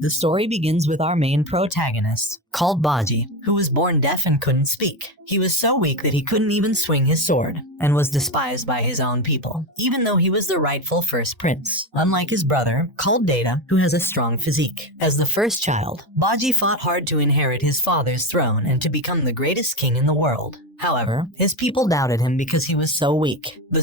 The story begins with our main protagonist, called Bojji, who was born deaf and couldn't speak. He was so weak that he couldn't even swing his sword, and was despised by his own people, even though he was the rightful first prince, unlike his brother, called Data, who has a strong physique. As the first child, Bojji fought hard to inherit his father's throne and to become the greatest king in the world. However, his people doubted him because he was so weak. The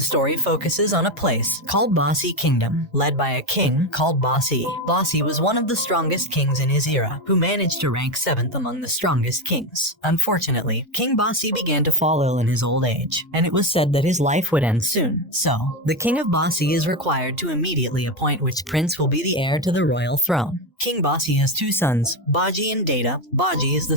story focuses on a place called Bojji Kingdom, led by a king called Bojji. Bojji was one of the strongest kings in his era, who managed to rank 7th among the strongest kings. Unfortunately, King Bojji began to fall ill in his old age, and it was said that his life would end soon. So, the king of Bojji is required to immediately appoint which prince will be the heir to the royal throne. King Bojji has 2 sons, Bojji and Data. Bojji is the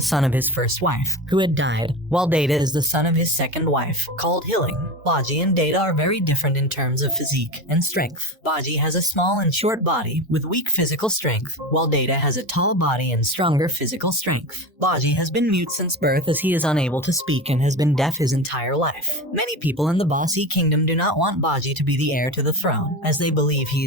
son of his first wife, who had died, while Data is the son of his second wife, called Hilling. Bojji and Data are very different in terms of physique and strength. Bojji has a small and short body with weak physical strength, while Data has a tall body and stronger physical strength. Bojji has been mute since birth as he is unable to speak and has been deaf his entire life. Many people in the Bojji kingdom do not want Bojji to be the heir to the throne, as they believe he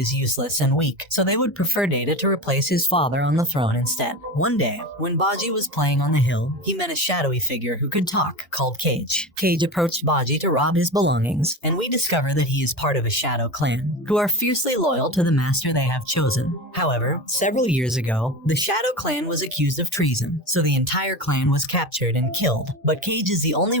is useless and weak, so they would prefer Data to replace his father on the throne instead. One day, when Bojji was playing on the hill, he met a shadowy figure who could talk, called Cage. Cage approached Bojji to rob his belongings, and we discover that he is part of a shadow clan, who are fiercely loyal to the master they have chosen. However, several years ago, the shadow clan was accused of treason, so the entire clan was captured and killed, but Cage is the only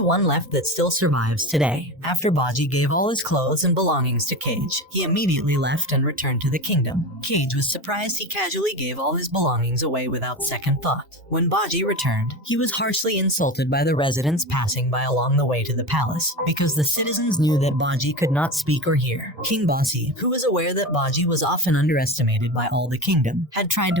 one left that still survives today. After Bojji gave all his clothes and belongings to Cage, he immediately left and returned to the kingdom. Cage was surprised he casually gave all his belongings away without second thought. When Bojji returned, he was harshly insulted by the residents passing by along the way to the palace, because the citizens knew that Bojji could not speak or hear. King Bojji, who was aware that Bojji was often underestimated by all the kingdom, had tried to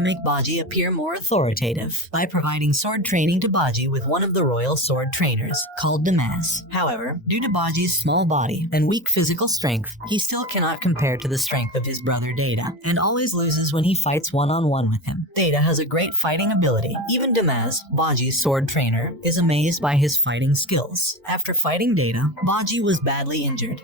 make Bojji appear more authoritative by providing sword training to Bojji with one of the royal sword trainers, called Damaz. However, due to Bojji's small body and weak physical strength, he still cannot compare to the strength of his brother Data, and always loses when he fights one-on-one with him. Data has a great fighting ability. Even Damaz, Bojji's sword trainer, is amazed by his fighting skills. After fighting Data, Bojji was badly injured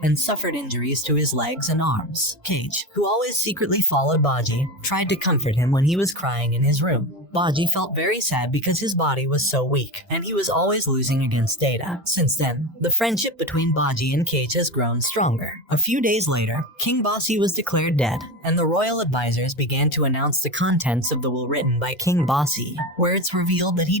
and suffered injuries to his legs and arms. Cage, who always secretly followed Bojji, tried to comfort him when he was crying in his room. Bojji felt very sad because his body was so weak, and he was always losing against Data. Since then, the friendship between Bojji and Cage has grown stronger. A few days later, King Bojji was declared dead, and the royal advisors began to announce the contents of the will written by King Bojji, where it's revealed that he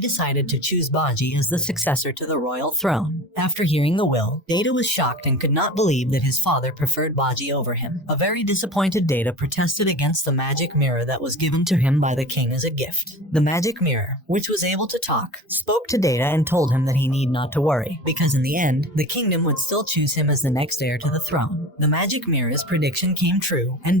decided to choose Bojji as the successor to the royal throne. After hearing the will, Data was shocked and could not believe that his father preferred Bojji over him. A very disappointed Data protested against the magic mirror that was given to him by the king as a gift. The magic mirror, which was able to talk, spoke to Data and told him that he need not to worry, because in the end, the kingdom would still choose him as the next heir to the throne. The magic mirror's prediction came true, and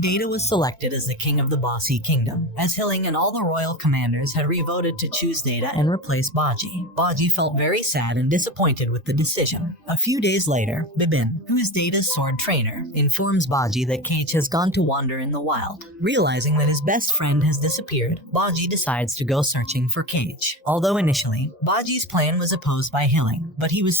Data was selected as the king of the Bojji kingdom, as Hilling and all the royal commanders had revoted to choose Data and replace Bojji. Bojji felt very sad and disappointed with the decision. A few days later, Bibin, who is Data's sword trainer, informs Bojji that Cage has gone to wander in the wild. Realizing that his best friend has disappeared, Bojji decides to go searching for Cage. Although initially, Bojji's plan was opposed by Hilling, but he was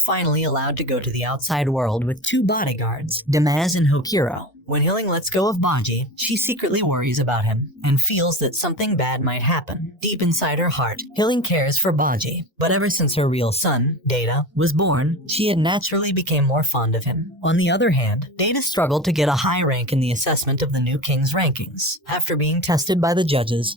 finally allowed to go to the outside world with 2 bodyguards, Damaz and Hokuro. When Hilling lets go of Bojji, she secretly worries about him and feels that something bad might happen. Deep inside her heart, Hilling cares for Bojji, but ever since her real son, Data, was born, she had naturally become more fond of him. On the other hand, Data struggled to get a high rank in the assessment of the new king's rankings. After being tested by the judges,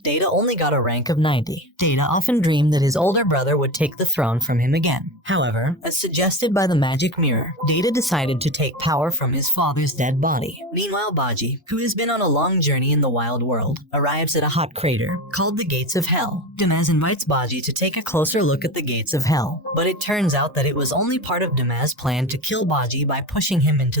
Data only got a rank of 90. Data often dreamed that his older brother would take the throne from him again. However, as suggested by the magic mirror, Data decided to take power from his father's dead body. Meanwhile, Bojji, who has been on a long journey in the wild world, arrives at a hot crater called the Gates of Hell. Damaz invites Bojji to take a closer look at the Gates of Hell, but it turns out that it was only part of Damaz's plan to kill Bojji by pushing him into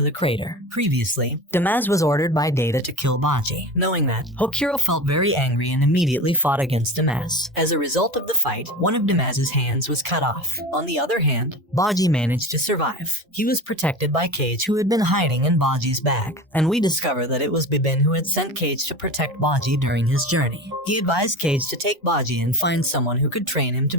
the crater. Previously, Damaz was ordered by Data to kill Bojji. Knowing that, Hokuro felt very angry and immediately fought against Damaz. As a result of the fight, one of Damaz's hands was cut off. On the other hand, Bojji managed to survive. He was protected by Cage, who had been hiding in Bojji's bag, and we discover that it was Bibin who had sent Cage to protect Bojji during his journey. He advised Cage to take Bojji and find someone who could train him to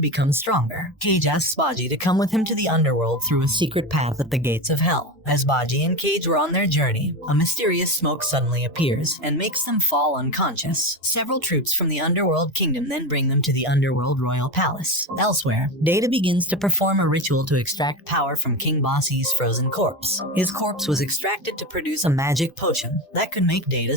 become stronger. Cage asks Bojji to come with him to the underworld through a secret path at the Gates of Hell. As Bojji and Cage were on their journey, a mysterious smoke suddenly appears and makes them fall unconscious. Several troops from the Underworld Kingdom then bring them to the Underworld Royal Palace. Elsewhere, Data begins to perform a ritual to extract power from King Bossi's frozen corpse. His corpse was extracted to produce a magic potion that could make Data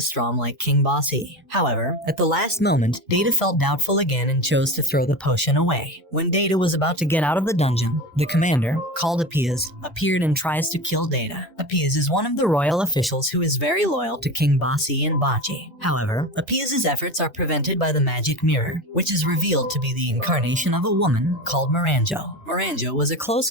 strong like King Bossi. However, at the last moment, Data felt doubtful again and chose to throw the potion away. When Data was about to get out of the dungeon, the commander, called Appias, appeared and tries to kill Data. Appias is one of the royal officials who is very loyal to King Bossi and Bojji. However, Appias' efforts are prevented by the magic mirror, which is revealed to be the incarnation of a woman called Miranjo. Miranjo was a close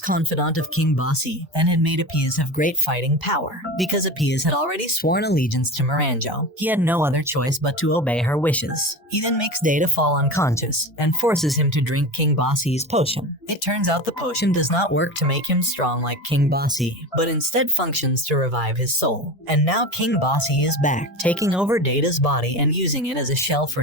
confidant of King Bossi and had made Appias have great fighting power. Because Appias had already sworn allegiance to Miranjo, he had no other choice but to obey her wishes. He then makes Data fall unconscious and forces him to drink King Bossi's potion. It turns out the potion does not work to make him strong like King Bossi, but instead functions to revive his soul. And now King Bossi is back, taking over Data's body and using it as a shell for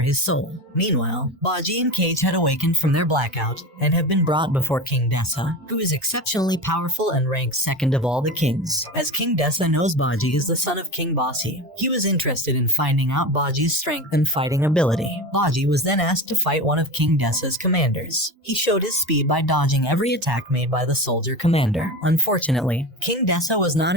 his soul. Meanwhile, Bojji and Cage had awakened from their blackout and have been brought before King Dessa, who is exceptionally powerful and ranks second of all the kings. As King Dessa knows Bojji is the son of King Bossi, he was interested in finding out Bojji's strength and fighting ability. Bojji was then asked to fight one of King Dessa's commanders. He showed his speed by dodging every attack made by the soldier commander. Unfortunately, King Dessa was not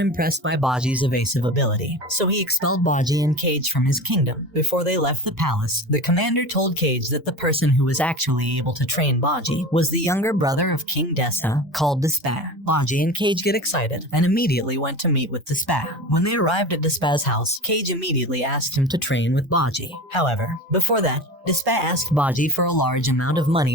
impressed by Bojji's evasive ability, so he expelled Bojji and Cage from his kingdom. Before they left the palace, the commander told Cage that the person who was actually able to train Bojji was the younger brother of King Dessa, called despised. Bojji and Cage get excited and immediately went to meet with despised. When they arrived at Despaised's house, Cage immediately asked him to train with Bojji. However, before that, Despised asked Bojji for a large amount of money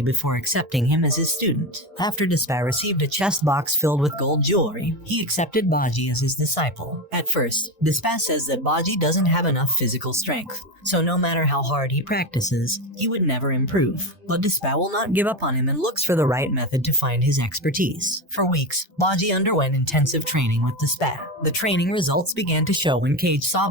before accepting him as his student. After Despised received a chest box filled with gold jewelry, he accepted Bojji as his disciple. At first, Despised says that Bojji doesn't have enough physical strength, so no matter how hard he practices, he would never improve. But Despised will not give up on him and looks for the right method to find his expertise. For weeks, Bojji underwent intensive training with Despised. The training results began to show when Cage saw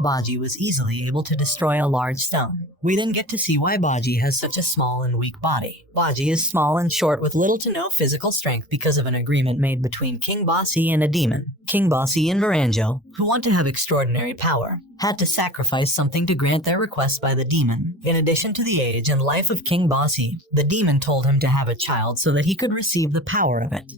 Bojji was easily able to destroy a large stone. We then get to see why Bojji has such a small and weak body. Bojji is small and short with little to no physical strength because of an agreement made between King Bossi and a demon. King Bossi and Miranjo, who want to have extraordinary power, had to sacrifice something to grant their request by the demon. In addition to the age and life of King Bossi, the demon told him to have a child so that he could receive the power of it.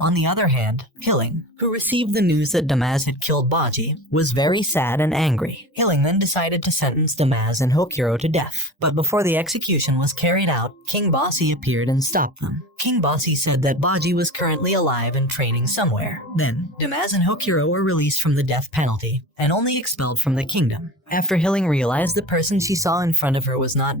On the other hand, Hilling, who received the news that Damaz had killed Bojji, was very sad and angry. Hilling then decided to sentence Damaz and Hokuro to death. But before the execution was carried out, King Bossi appeared and stopped them. King Bossi said that Bojji was currently alive and training somewhere. Then, Damaz and Hokuro were released from the death penalty and only expelled from the kingdom. After Hilling realized the person she saw in front of her was not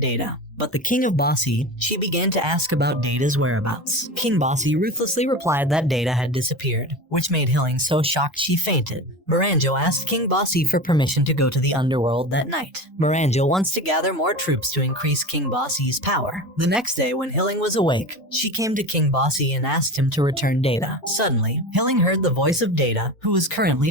Data, but the king of Bossi, she began to ask about Data's whereabouts. King Bossi ruthlessly replied that Data had disappeared, which made Hilling so shocked she fainted. Miranjo asked King Bossi for permission to go to the underworld that night. Miranjo wants to gather more troops to increase King Bossi's power. The next day, when Hilling was awake, she came to King Bossi and asked him to return Data. Suddenly, Hilling heard the voice of Data, who was currently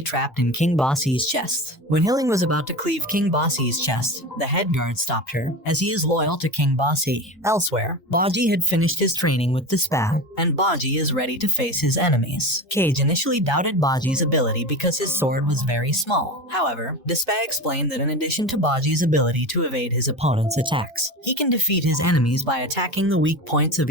trapped in King Bossi's chest. When Hilling was about to cleave King Bossi's chest, the head guard stopped her, as he is loyal to King Bossi. Elsewhere, Bojji had finished his training with Despised, and Bojji is ready to face his enemies. Cage initially doubted Bojji's ability because his sword was very small. However, Despised explained that in addition to Bojji's ability to evade his opponent's attacks, he can defeat his enemies by attacking the weak points of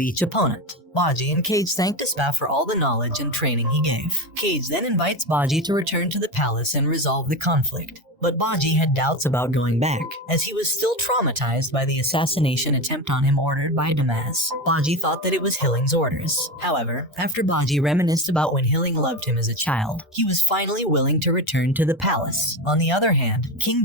each opponent. Bojji and Cage thanked Despised for all the knowledge and training he gave. Cage then invites Bojji to return to the palace and resolve the conflict. But Bojji had doubts about going back, as he was still traumatized by the assassination attempt on him ordered by Damaz. Bojji thought that it was Hilling's orders. However, after Bojji reminisced about when Hilling loved him as a child, he was finally willing to return to the palace. On the other hand, King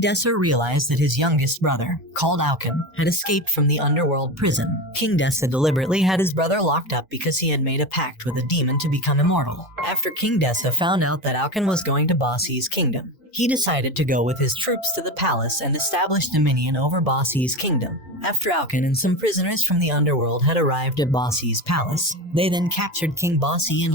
Dessa realized that his youngest brother, called Auken, had escaped from the underworld prison. King Dessa deliberately had his brother locked up because he had made a pact with a demon to become immortal. After King Dessa found out that Auken was going to Bossi's kingdom, he decided to go with his troops to the palace and establish dominion over Bossi's kingdom. After Alkin and some prisoners from the underworld had arrived at Bojji's palace, they then captured King Bojji and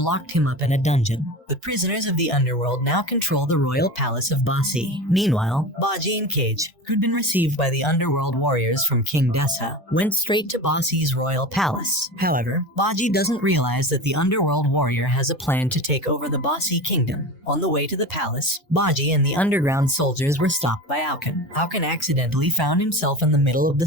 locked him up in a dungeon. The prisoners of the underworld now control the royal palace of Bojji. Meanwhile, Bojji and Cage, who'd been received by the underworld warriors from King Dessa, went straight to Bojji's royal palace. However, Bojji doesn't realize that the underworld warrior has a plan to take over the Bojji kingdom. On the way to the palace, Bojji and the underground soldiers were stopped by Alkin. Alkin accidentally found himself in the middle of the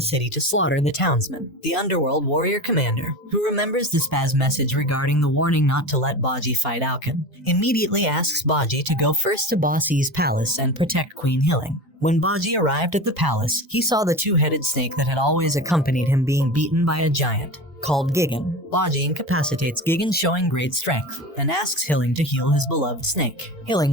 city to slaughter the townsmen. The underworld warrior commander, who remembers the Spaz message regarding the warning not to let Bojji fight Alkin, immediately asks Bojji to go first to Bojji's palace and protect Queen Hilling. When Bojji arrived at the palace, he saw the two-headed snake that had always accompanied him being beaten by a giant called Gigan. Bojji incapacitates Gigan, showing great strength, and asks Hilling to heal his beloved snake. Hilling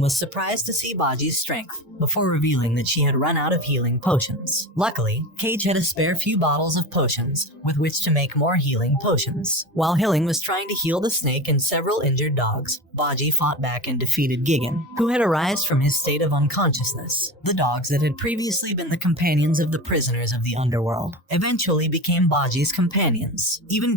was surprised to see Bojji's strength, before revealing that she had run out of healing potions. Luckily, Cage had a spare few bottles of potions, with which to make more healing potions. While Hilling was trying to heal the snake and several injured dogs, Bojji fought back and defeated Gigan, who had arisen from his state of unconsciousness. The dogs that had previously been the companions of the prisoners of the underworld eventually became Bojji's companions. Even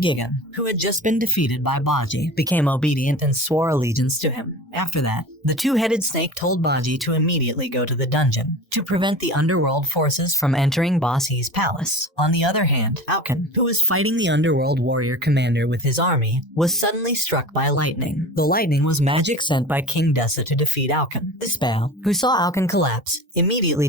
Gigan, who had just been defeated by Bojji, became obedient and swore allegiance to him. After that, the two-headed snake told Bojji to immediately go to the dungeon, to prevent the underworld forces from entering Bojji's palace. On the other hand, Alkin, who was fighting the underworld warrior commander with his army, was suddenly struck by lightning. The lightning was magic sent by King Dessa to defeat Alkin. Despised, who saw Alkin collapse, immediately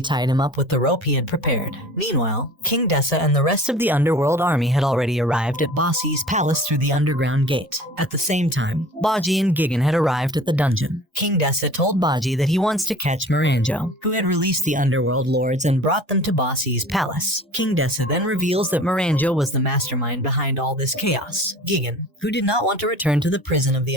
tied him up with the rope he had prepared. Meanwhile, King Dessa and the rest of the underworld army had already arrived at Bojji's palace through the underground gate. At the same time, Bojji and Gigan had arrived at the dungeon. King Dessa told Bojji that he wants to catch Maranjo, who had released the underworld lords and brought them to Bojji's palace. King Dessa then reveals that Maranjo was the mastermind behind all this chaos. Gigan, who did not want to return to the prison of the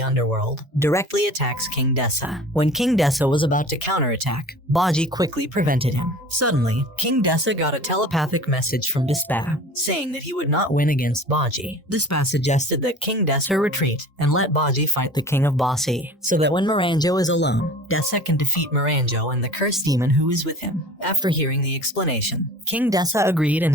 underworld, directly attacks King Dessa. When King Dessa was about to counterattack, Bojji quickly prevented him. Suddenly, King Dessa got a telepathic message from Despised, saying that he would not win against Bojji. Despised suggested that King Dessa retreat and let Bojji fight the king of Bojji, so that when Maranjo is alone, Dessa can defeat Maranjo and the cursed demon who is with him. After hearing the explanation, King Dessa agreed and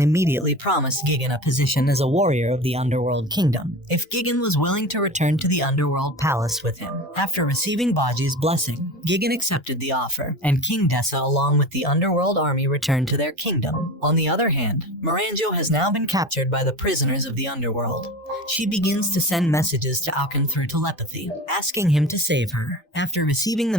immediately promised Gigan a position as a warrior of the underworld kingdom, if Gigan was willing to return to the underworld palace with him. After receiving Bojji's blessing, Gigan accepted the offer, and King Dessa along with the underworld army returned to their kingdom. On the other hand, Maranjo has now been captured by the prisoners of the underworld. She begins to send messages to Alkin through telepathy, asking him to save her. After receiving the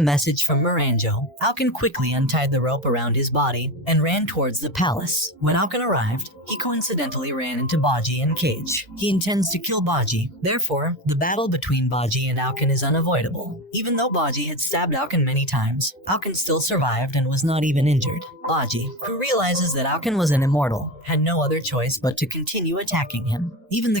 message from Maranjo, Alkin quickly untied the rope around his body and ran towards the palace. When Alkin arrived, he coincidentally ran into Bojji and Cage. He intends to kill Bojji. Therefore, the battle between Bojji and Alkin is unavoidable. Even though Bojji had stabbed Alkin many times, Alkin still survived and was not even injured. Bojji, who realizes that Alkin was an immortal, had no other choice but to continue attacking him. Even the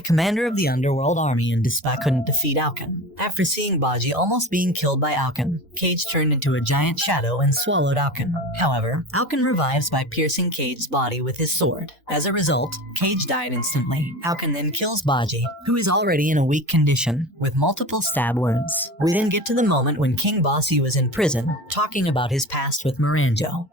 commander of the underworld army and Despised couldn't defeat Alkin. After seeing Bojji almost being killed by Alkin, Cage turned into a giant shadow and swallowed Alkin. However, Alkin revives by piercing Cage's body with his sword. As a result, Cage died instantly. Alkin then kills Bojji, who is already in a weak condition, with multiple stab wounds. We then get to the moment when King Bojji was in prison, talking about his past with Maranjo.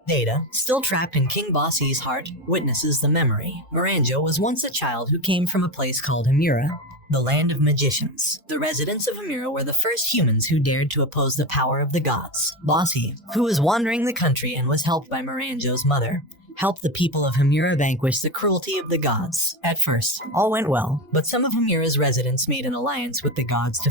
Data, still trapped in King Bojji's heart, witnesses the memory. Maranjo was once a child who came from a place called Hamura, the land of magicians. The residents of Hamura were the first humans who dared to oppose the power of the gods. Bojji, who was wandering the country and was helped by Maranjo's mother, helped the people of Hamura vanquish the cruelty of the gods. At first, all went well, but some of Hamura's residents made an alliance with the gods to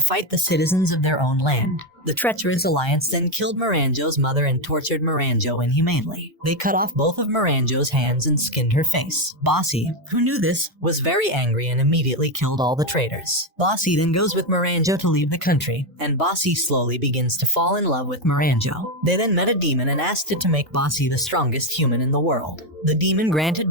fight the citizens of their own land. The treacherous alliance then killed Maranjo's mother and tortured Maranjo inhumanely. They cut off both of Maranjo's hands and skinned her face. Bojji, who knew this, was very angry and immediately killed all the traitors. Bojji then goes with Maranjo to leave the country, and Bojji slowly begins to fall in love with Maranjo. They then met a demon and asked it to make Bojji the strongest human in the world. The demon granted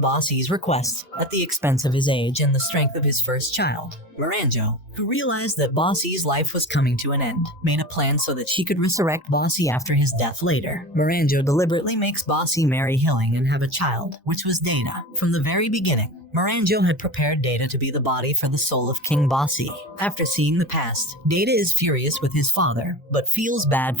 Bojji's request at the expense of his age and the strength of his first child. Maranjo, who realized that Bojji's life was coming to an end, made a plan so that she could resurrect Bojji after his death later. Maranjo deliberately makes Bojji marry Hilling and have a child, which was Dana. From the very beginning, Miranjo had prepared Data to be the body for the soul of King Bojji. After seeing the past, Data is furious with his father, but feels bad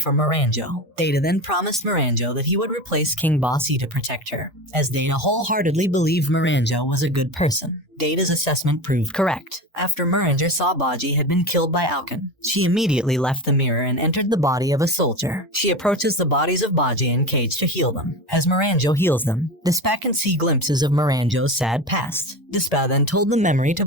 for Miranjo. Data then promised Miranjo that he would replace King Bojji to protect her, as Data wholeheartedly believed Miranjo was a good person. Data's assessment proved correct. After Miranjo saw Bojji had been killed by Alkan, she immediately left the mirror and entered the body of a soldier. She approaches the bodies of Bojji and Cage to heal them. As Miranjo heals them, Despa can see glimpses of Miranjo's sad past. Despa then told the memory to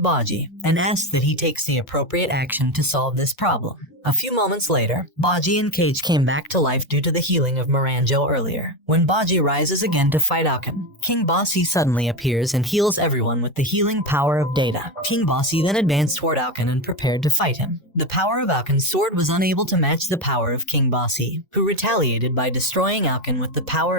Bojji and asked that he takes the appropriate action to solve this problem. A few moments later, Bojji and Cage came back to life due to the healing of Miranjo earlier. When Bojji rises again to fight Alkan, King Bojji suddenly appears and heals everyone with the healing power of Data. King Bojji then advanced toward Alkan and prepared to fight him. The power of Alkan's sword was unable to match the power of King Bojji, who retaliated by destroying Alkan with the power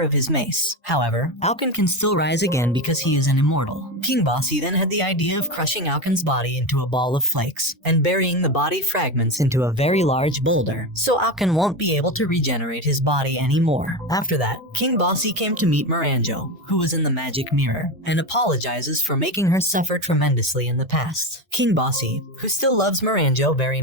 of his mace. However, Alkan can still rise again because he is an immortal. King Bojji then had the idea of crushing Alkan's body into a ball of flakes and burying the body fragments into a very large boulder, so Alkan won't be able to regenerate his body anymore. After that, King Bojji came to meet Miranjo, who was in the magic mirror, and apologizes for making her suffer tremendously in the past. King Bojji, who still loves Miranjo very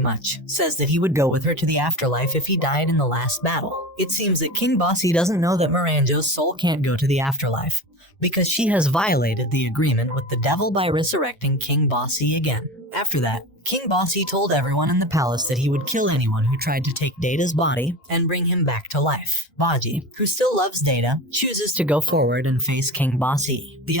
much, says that he would go with her to the afterlife if he died in the last battle. It seems that King Bojji doesn't know that Miranjo's soul can't go to the afterlife, because she has violated the agreement with the devil by resurrecting King Bojji again. After that, King Bojji told everyone in the palace that he would kill anyone who tried to take Data's body and bring him back to life. Bojji, who still loves Data, chooses to go forward and face King Bojji. The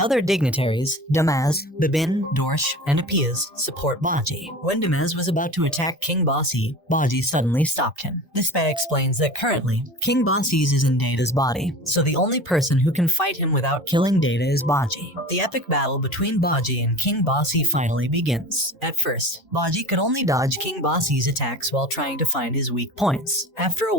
other dignitaries, Damaz, Bibin, Dorsh, and Apias, support Bojji. When Damaz was about to attack King Bojji, Bojji suddenly stopped him. This bay explains that currently, King Bojji's is in Data's body, so the only person who can fight him without killing Data is Bojji. The epic battle between Bojji and King Bojji finally begins. At first, Bojji could only dodge King Bojji's attacks while trying to find his weak points. After a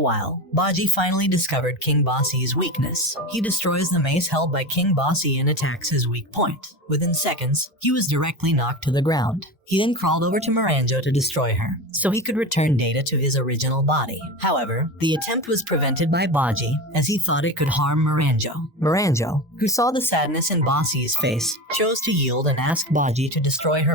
while, Bojji finally discovered King Bojji's weakness. He destroys the mace held by King Bojji and attacks his weak point. Within seconds, he was directly knocked to the ground. He then crawled over to Miranjo to destroy her, so he could return Data to his original body. However, the attempt was prevented by Bojji, as he thought it could harm Miranjo. Miranjo, who saw the sadness in Bojji's face, chose to yield and asked Bojji to destroy her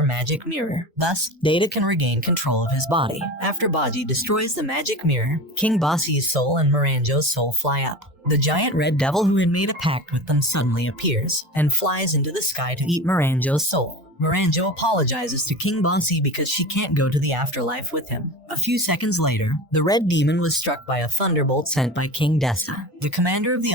magic mirror. Thus, Data can regain control of his body. After Bojji destroys the magic mirror, King Bojji's soul and Miranjo's soul fly up. The giant red devil who had made a pact with them suddenly appears and flies into the sky to eat Miranjo's soul. Miranjo apologizes to King Bojji because she can't go to the afterlife with him. A few seconds later, the red demon was struck by a thunderbolt sent by King Desta. The commander of the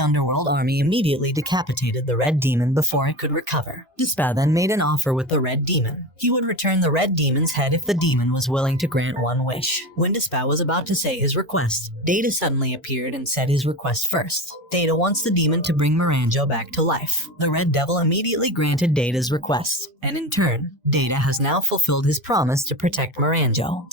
underworld army immediately decapitated the red demon before it could recover. Despa then made an offer with the red demon. He would return the red demon's head if the demon was willing to grant one wish. When Despa was about to say his request, Data suddenly appeared and said his request first. Data wants the demon to bring Miranjo back to life. The red devil immediately granted Data's request, and in turn, Data has now fulfilled his promise to protect Miranjo.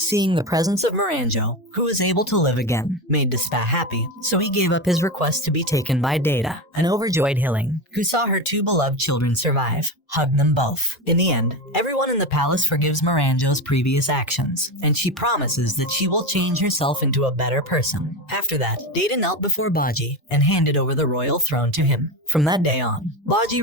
Seeing the presence of Miranjo, who is able to live again, made Despa happy, so he gave up his request to be taken by Data. An overjoyed Hilling, who saw her two beloved children survive, hugged them both. In the end, everyone in the palace forgives Miranjo's previous actions, and she promises that she will change herself into a better person. After that, Data knelt before Bojji and handed over the royal throne to him. From that day on, Bojji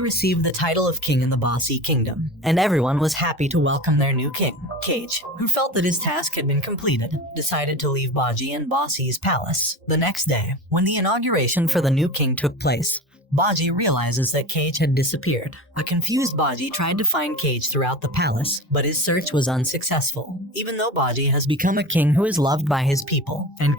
received the title of king in the Bojji kingdom, and everyone was happy to welcome their new king. Cage, who felt that his task had been completed, decided to leave Bojji in Bojji's palace. The next day, when the inauguration for the new king took place, Bojji realizes that Cage had disappeared. A confused Bojji tried to find Cage throughout the palace, but his search was unsuccessful. Even though Bojji has become a king who is loved by his people and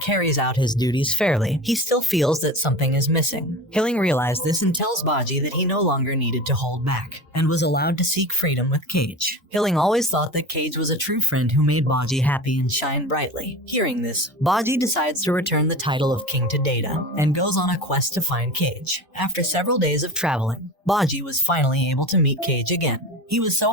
carries out his duties fairly, he still feels that something is missing. Hilling realized this and tells Bojji that he no longer needed to hold back and was allowed to seek freedom with Cage. Hilling always thought that Cage was a true friend who made Bojji happy and shine brightly. Hearing this, Bojji decides to return the title of king to Data and goes on a quest to find Cage. After several days of traveling, Bojji was finally able to meet Cage again. He was so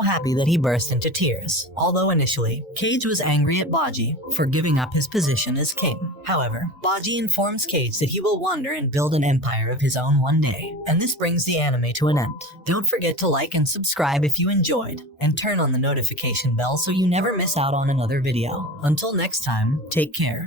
happy that he burst into tears. Although initially, Cage was angry at Bojji for giving up his position as king. However, Bojji informs Cage that he will wander and build an empire of his own one day. And this brings the anime to an end. Don't forget to like and subscribe if you enjoyed, and turn on the notification bell so you never miss out on another video. Until next time, take care.